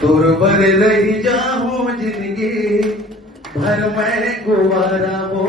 तुर भर लही जाऊं जिंदगी भर मैं गुवारा हो।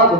अब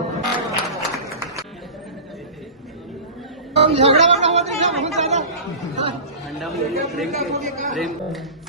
झगड़ा वगड़ा हुआ था बहुत ज्यादा।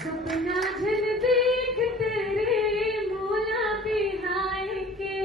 सपना झल देख तेरे मोला पिहाय के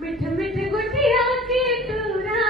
मिठ मिठ गुटिया के टूरा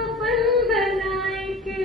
अपन बनाए के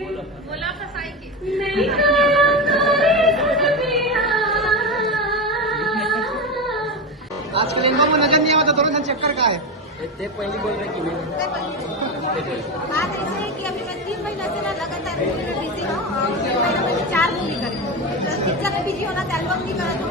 मोला फसाई के नहीं आजकल इनको वो नजर नहीं आता दोनों जन चक्कर का है। ते पहली बोल रहे कि बात ऐसे है कि अभी मैं 3 महीना से ना लगातार बिजी हूँ और 3 महीना में 4 मूवी करी। पिक्चर में बिजी होना, एल्बम नहीं करा तो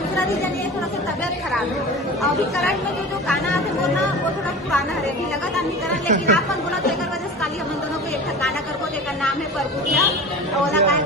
दूसरा रीजन ये थोड़ा सा तबियत खराब है। और अभी करंट में जो गाना आते वो ना वो थोड़ा पुराना है, अभी लगातार नहीं करा। लेकिन आप बोला तो एक वजह से खाली हम दोनों को एक गाना कर एक नाम है परगुटिया और ओला का है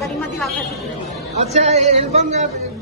गरिमा दिवाकर। अच्छा एल्बम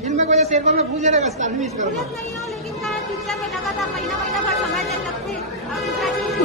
फिल्म की वजह से एल्बम में भूल जाएगा इसका मिस करो। नहीं हो लेकिन क्या है पिक्चर में लगातार महीना भर समय देने लगते। और दूसरा चीज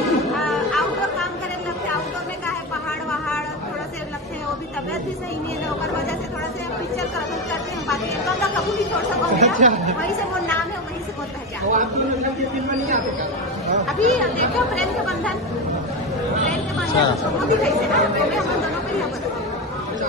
आउटडोर काम करने लगते। आउटडोर में क्या है पहाड़ वहाड़ थोड़ा से लगते हैं, वो भी तबियत भी सही नहीं है और वजह से थोड़ा से पिक्चर करते हैं। बाकी एल्बम का कभी भी छोड़ सको वहीं से वो नाम है वहीं से वो पहचान। अभी देखो प्रेम के बंधन वो भी कैसे ना हम दोनों को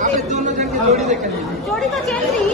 ही दोनों जन की जोड़ी देख ली। जोड़ी तो चल रही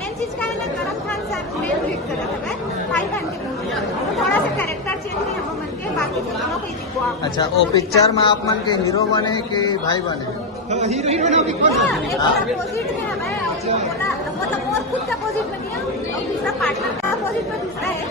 मेन चीज का है ना करम खान सर मेन लीड कर रहा है भाई बहन के थोड़ा सा कैरेक्टर चेंज नहीं हम मन के बाकी दोनों को ही दिखो आप। अच्छा वो पिक्चर में आप मन के हीरो बने कि भाई बने? हीरो हीरोइन हो कि कौन सा? अपोजिट में हमें मतलब और खुद का अपोजिट में नहीं और दूसरा पार्टनर का अपोजिट में दूसरा है।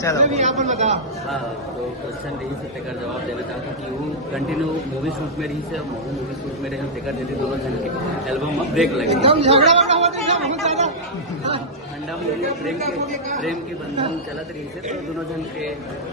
चलो भी आप बता। हाँ तो क्वेश्चन रही से तेकर जवाब देना चाहता कि वो कंटिन्यू मूवी शूट में रही से मूवी शूट में रहे तेकर देते दोनों जन के एल्बम में ब्रेक लगे एकदम झगड़ा वगड़ा हुआ था बहुत ज्यादा। ठंडा में प्रेम के बंधन चलत रही से तो दोनों जन के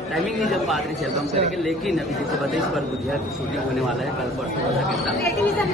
टाइमिंग नहीं जब बात रही एल्बम करके। लेकिन अभी जैसे बताइए पर बुधिया की शूटिंग होने वाला है कल परसों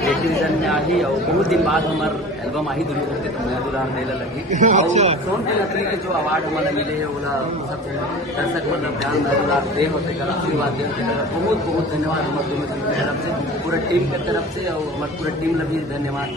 टेलीविजन में आई और बहुत दिन बाद हमारे एल्बम आई दुनिया करके तो मैं दुलार मेला लगी और सोन के लकड़ी के जो अवार्ड हमारा मिले है वो सबसे दर्शक मतलब प्यार में दुलार दे होते कर आशीर्वाद दे होते कर बहुत बहुत धन्यवाद हमारे दोनों की तरफ से पूरा टीम की तरफ से और हमारे पूरा टीम लगी धन्यवाद।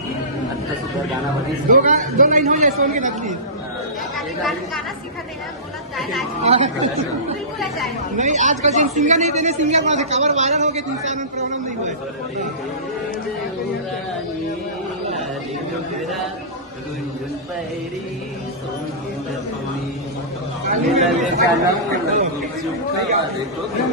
अच्छा सुपर गाना बनी दो लाइन हो जाए सोन के नकली गाना सिखा देना बोला बिल्कुल जाए नहीं आजकल जिन सिंगर नहीं देने सिंगर वहाँ से कवर वायरल हो गए 3 साल में प्रॉब्लम नहीं हुआ।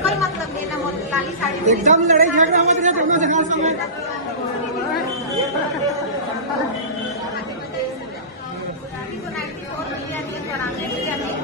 कोई मतलब नहीं ना लाली साड़ी एकदम लड़ाई झगड़ा हुआ था दोनों से गाँव समय।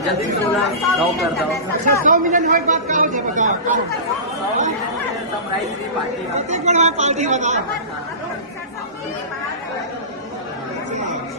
जल्दी से बोला 100 कर दो। अच्छा 100 मिलियन हुआ बात का हो जाए बताओ सरप्राइज दी पार्टी कितने बड़ा पार्टी बताओ।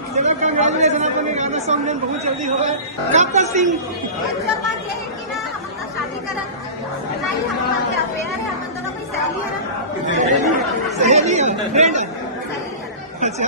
चलो कंग्रेचुलेसन अपने गाना सॉन्ग में बहुत जल्दी हो गए। कब सिंह बात ये है कि ना हम अपना शादी करा नहीं हमारा अफेयर है हम दोनों की सहेली है सहेली है फ्रेंड है। अच्छा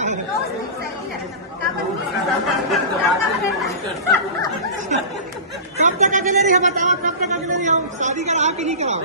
कब तक अकेले रही है बताओ कब तक अकेले रही हो शादी कराओ कि नहीं कराओ?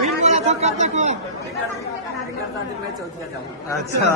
फिर बोला था कब तक हो? अच्छा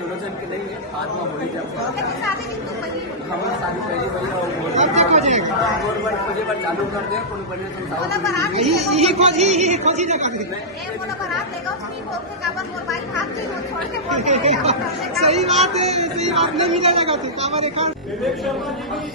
दोनों जन के नहीं है बाद में होली जब हमारा शादी पहली हुई कब तक हो जाएगा? और मुझे बस चालू कर दे कोई बने यही खोजी जगह सही बात है नहीं मिलेगा तो कावर एक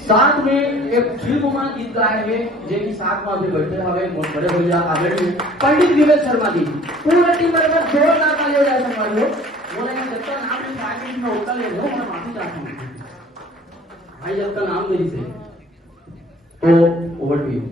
साथ में एक शिवकुमार गीत गाए हुए जेकी साथ में अभी बैठे हुए बड़े भैया आगे पंडित विवेक शर्मा जी पूरा टीम बराबर जोरदार ताली हो जाए समाज लोग बोले जब तक नाम नहीं आए मैं होटल ले लो मैं माफी चाहता हूँ भाई जब का नाम मेरी से तो ओवर टू यू।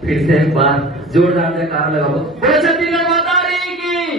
फिर से एक बार जोरदार जयकारा लगाओ। बोले छत्तीसगढ़ माता की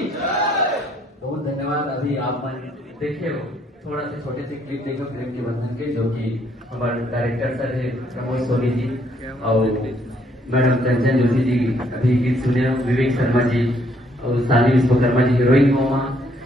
बहुत धन्यवाद। अभी आप देखे हो थोड़ा से छोटे से क्लिप देखो प्रेम के बंधन के, जो कि हमारे डायरेक्टर सर है प्रमोद सोनी जी और मैडम कंचन जोशी जी अभी गीत सुने, विवेक शर्मा जी और सानी विश्वकर्मा जी हीरोइन होमा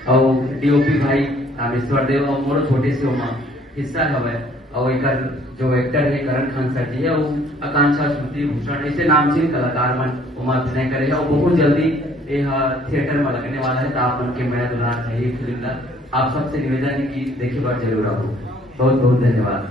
और डीओपी भाई रामेश्वर देव और मोर छोटे से होमा हिस्सा हवे और एक जो एक्टर है करण खान सर जी है और आकांक्षा श्रुति भूषण ऐसे नामचीन कलाकार मन उमा अभिनय करे और बहुत जल्दी थिएटर में लगने वाला है। तो आप मन के मैं दुलार चाहिए फिल्म ला आप सबसे निवेदन है कि देखे बार जरूर आओ। बहुत बहुत धन्यवाद।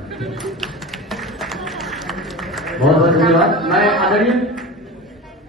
बहुत बहुत धन्यवाद। मैं आदरणीय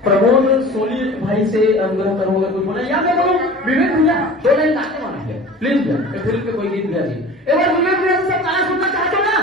प्रमोद सोनी भाई से अनुग्रह करूंगा कुछ बोला या मैं बोलूं विवेक भैया 2 लाइन गाने वाले हैं प्लीज भैया फिल्म के कोई गीत भैया जी एक बार विवेक भैया से सब गाना सुनना चाहते हो ना?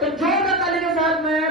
तो जोरदार ताली के साथ मैं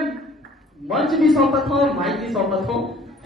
मंच भी सौंपत हूँ और माइक भी सौंपत हूँ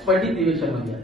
पंडित दिवेश शर्मा भैया।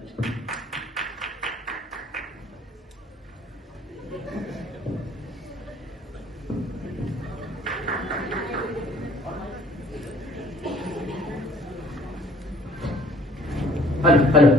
हेलो हेलो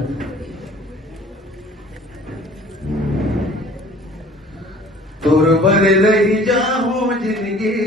तुर भर लही जाहूं जिंदगी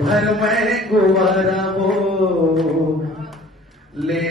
भर मैं गुवारा वो ले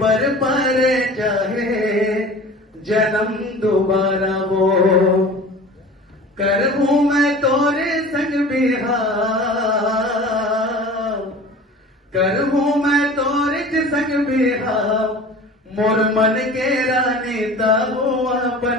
बर पर चाहे जन्म दोबारा वो करहूं मैं तोरे संग बिहार करहूं मैं तोरे संग बिहार मोर मन के रानी ताहू अपन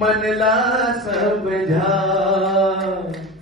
मन ला समझा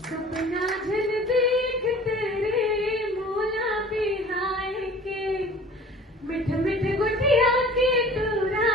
सपना झल देख तेरे मोला बिहाय के मिठ मिठ गुटिया के तोरा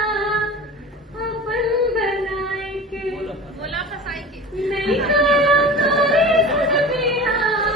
अपन बनाए के मोला फसाई के नहीं करो तोरे संग बिहार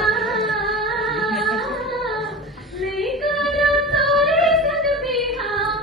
नहीं करो तोरे संग बिहार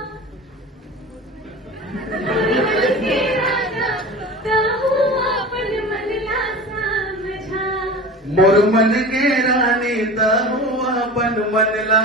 मोर मन के रानी ताहू अपन मन ला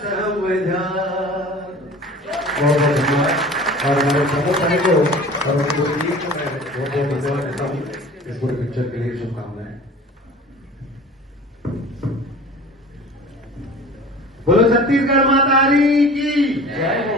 समझा। बहुत बहुत धन्यवाद। और हमारे प्रमोद भाई को और उनकी टीम को मैं बहुत बहुत धन्यवाद देता हूँ इस पूरे पिक्चर के लिए। शुभकामनाएं। बोलो छत्तीसगढ़ माता की जय हो।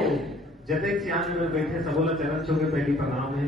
जतेक सियान में बैठे सबोला चरण छू के पहली प्रणाम है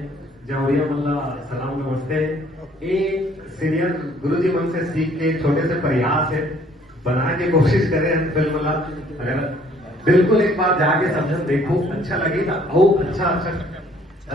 जौरिया मल्ला सलाम नमस्ते। एक सीनियर गुरुजी मन से सीख के छोटे से प्रयास है बना के कोशिश करें हम फिल्म ला अगर बिल्कुल एक बार जाके समझन देखो अच्छा लगेगा और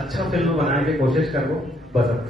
अच्छा फिल्म बनाने की कोशिश करो बस अब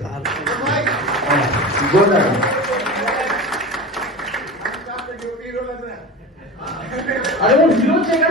अरे वो हीरो चेगा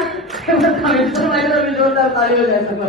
जोरदार ताली हो जाए सब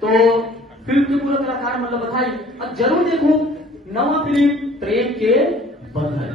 तो फिल्म के पूरा कलाकार मतलब बधाई। अब जरूर देखूं नवा फिल्म प्रेम के बंधन।